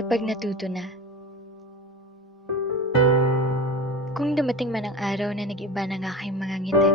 kapag natuto na. Kung dumating man ang araw na nag-iba ng aking mga ngiti.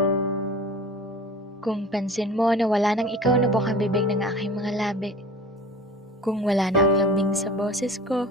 Kung pansin mo na wala nang ikaw na bukang bibig ng aking mga labi. Kung wala na ang lambing sa boses ko.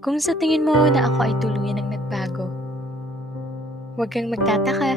Kung sa tingin mo na ako ay tuluyan ng nagbago. Huwag kang magtataka.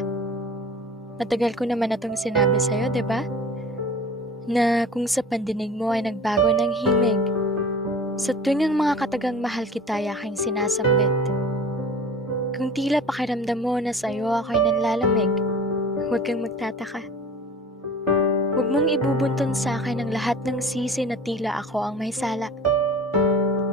Matagal ko naman na itong sinabi sa'yo, diba? Na kung sa pandinig mo ay nagbago ng himig. Sa tuwing ang mga katagang mahal kita ay aking sinasambit. Kung tila pakiramdam mo na sa'yo ako'y nanlalamig, huwag kang magtataka. Huwag mong ibubuntun sa akin ang lahat ng sisi na tila ako ang may sala.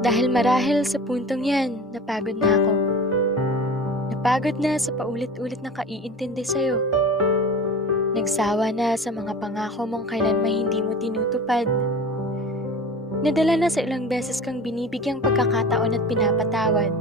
Dahil marahil sa puntong yan, napagod na ako. Napagod na sa paulit-ulit na kaiintindi sa'yo. Nagsawa na sa mga pangako mong kailan may hindi mo tinutupad. Nadala na sa ilang beses kang binibigyang pagkakataon at pinapatawad.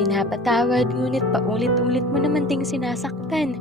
Pinapatawad ngunit paulit-ulit mo naman ding sinasaktan.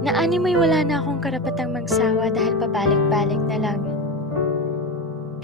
Naani mo'y wala na akong karapatang magsawa dahil pabalik-balik na lang.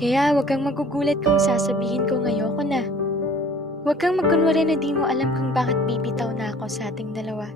Kaya huwag kang magugulat kung sasabihin ko ngayoko na. Huwag kang magkunwari na di mo alam kung bakit bibitaw na ako sa ating dalawa.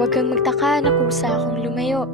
Huwag kang magtaka na kusa akong lumayo.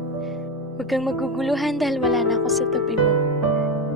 Huwag kang maguguluhan dahil wala na ako sa tabi mo.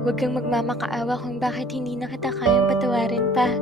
Huwag kang magmamakaawa kung bakit hindi na kita kayang patawarin pa.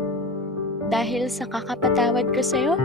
Dahil sa kakapatawad ko sa'yo,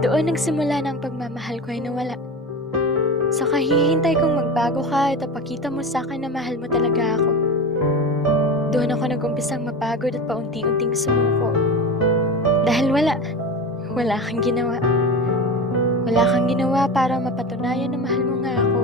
doon nagsimula ng pagmamahal ko ay nawala. Sa kahihintay kong magbago ka at ipakita mo sa akin na mahal mo talaga ako. Doon ako nag-umpisang mapagod at paunti-unting sumuko. Dahil wala kang ginawa. Wala kang ginawa para mapatunayan na mahal mo nga ako.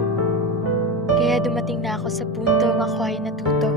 Kaya dumating na ako sa puntong ako ay natuto.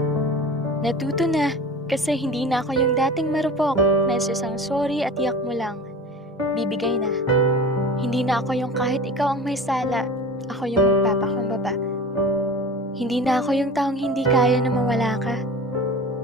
Natuto na kasi hindi na ako yung dating marupok na isang sorry at iyak mo lang. Bibigay na. Hindi na ako yung kahit ikaw ang may sala, ako yung magpapakumbaba. Hindi na ako yung taong hindi kaya na mawala ka.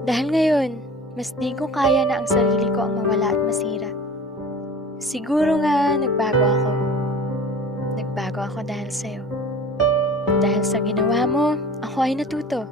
Dahil ngayon, mas di ko kaya na ang sarili ko ang mawala at masira. Siguro nga nagbago ako. Nagbago ako dahil sa'yo. Dahil sa ginawa mo, ako ay natuto.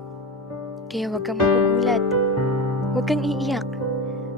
Kaya huwag kang magugulat. Huwag kang iiyak.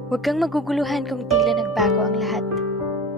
Huwag kang maguguluhan kung tila nagbago ang lahat.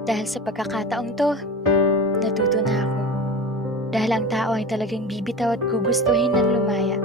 Dahil sa pagkakataong to, natuto na ako. Dahil ang tao ay talagang bibitaw at gugustuhin ng lumaya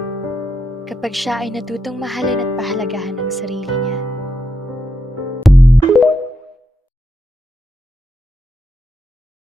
kapag siya ay natutong mahalin at pahalagahan ang sarili niya.